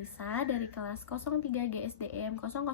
Melisa dari kelas 03 GSDM 002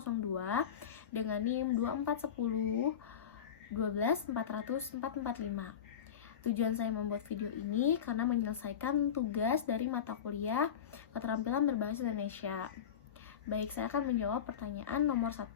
dengan NIM 2410 12 400 445. Tujuan saya membuat video ini karena menyelesaikan tugas dari mata kuliah Keterampilan Berbahasa Indonesia. Baik, saya akan menjawab pertanyaan nomor 1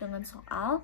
dengan soal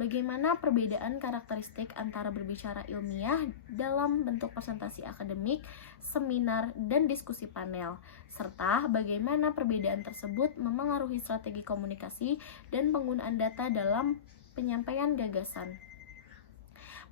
bagaimana perbedaan karakteristik antara berbicara ilmiah dalam bentuk presentasi akademik, seminar, dan diskusi panel, serta bagaimana perbedaan tersebut memengaruhi strategi komunikasi dan penggunaan data dalam penyampaian gagasan.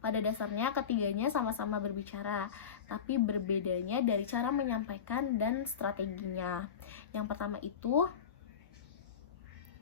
Pada dasarnya ketiganya sama-sama berbicara, tapi berbedanya dari cara menyampaikan dan strateginya. Yang pertama itu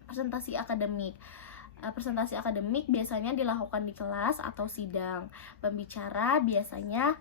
presentasi akademik. Presentasi akademik biasanya dilakukan di kelas atau sidang. Pembicara biasanya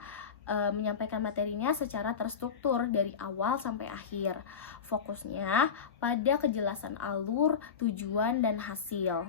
menyampaikan materinya secara terstruktur dari awal sampai akhir. Fokusnya pada kejelasan alur, tujuan, dan hasil.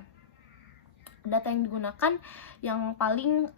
Data yang digunakan yang paling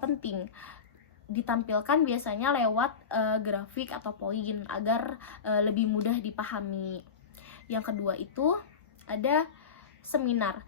penting ditampilkan biasanya lewat grafik atau poin agar lebih mudah dipahami. Yang kedua itu ada seminar.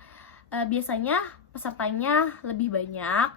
Biasanya pesertanya lebih banyak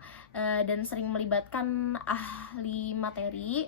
dan sering melibatkan ahli materi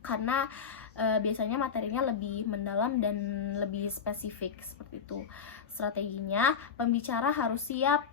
karena biasanya materinya lebih mendalam dan lebih spesifik seperti itu. Strateginya, pembicara harus siap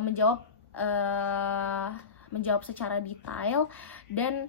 menjawab secara detail dan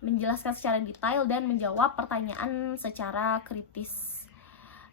menjelaskan secara detail dan menjawab pertanyaan secara kritis,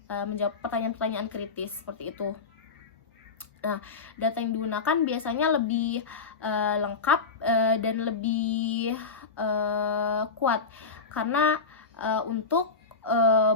menjawab pertanyaan-pertanyaan kritis seperti itu. Nah, data yang digunakan biasanya lebih lengkap dan lebih kuat karena untuk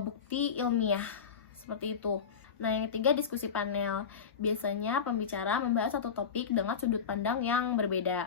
bukti ilmiah seperti itu. Nah, yang ketiga diskusi panel. Biasanya pembicara membahas satu topik dengan sudut pandang yang berbeda.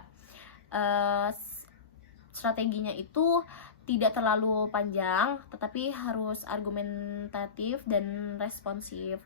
Strateginya itu tidak terlalu panjang, tetapi harus argumentatif dan responsif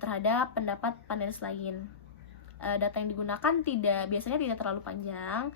terhadap pendapat panelis lain. Data yang digunakan biasanya tidak terlalu panjang,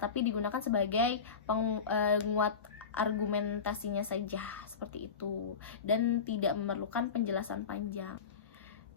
tapi digunakan sebagai penguat argumentasinya saja seperti itu, dan tidak memerlukan penjelasan panjang.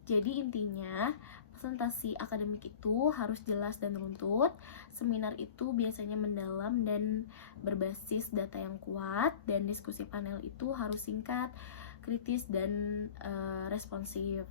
Jadi intinya, presentasi akademik itu harus jelas dan runtut. Seminar itu biasanya mendalam dan berbasis data yang kuat, dan diskusi panel itu harus singkat, kritis, dan responsif.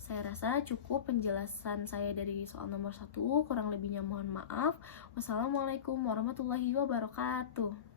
Saya rasa cukup penjelasan saya dari soal nomor 1, kurang lebihnya mohon maaf. Wassalamualaikum warahmatullahi wabarakatuh.